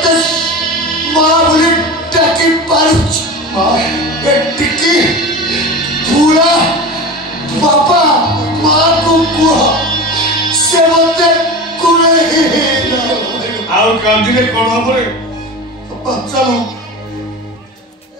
तोते माँ बोली टकी पारुच माँ एक टिकी पूरा पापा माँ को कुआ से बोलते कुने ही आओ कांदी ने कौन हमारे चलो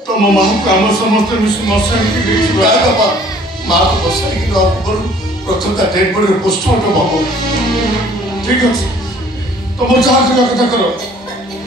तो माँ को आम समस्त मिशन मसाई की गई क्या पापा माँ को मसाई की और बोलूं प्रथम का डेड बॉडी पोस्टमार्टम बाबू ठीक है तो मुझे जहाँ करना कथा करो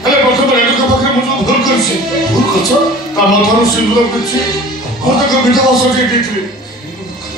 हेले प्रथम रेणु का पाखरे मुझे भूल कर सी भूल कर छो ता मथारू सिंदूर पिछी मुझे को विधवा सजे देती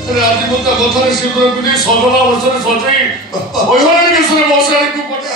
अरे आज मुझे मथारू सिंदूर पिछी सजना अवसर सजाई ओहरानी के सुने मसाई को पता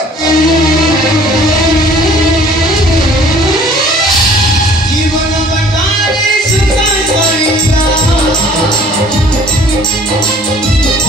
जीवन बटारे सुखा छोड़िया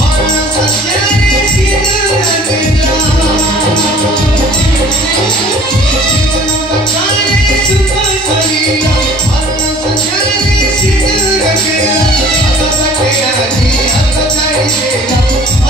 और सच्चाई सिंदूर लगेगा जीवन बटारे सुखा छोड़िया और सच्चाई सिंदूर लगेगा अतबटे आजी अतचाई देगा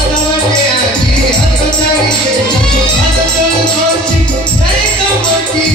अतबटे आजी अतचाई देगा अतचल कोची तई कमटी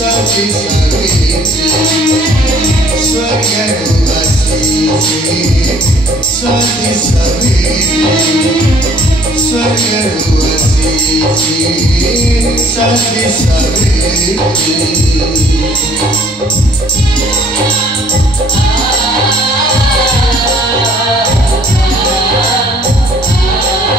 Sati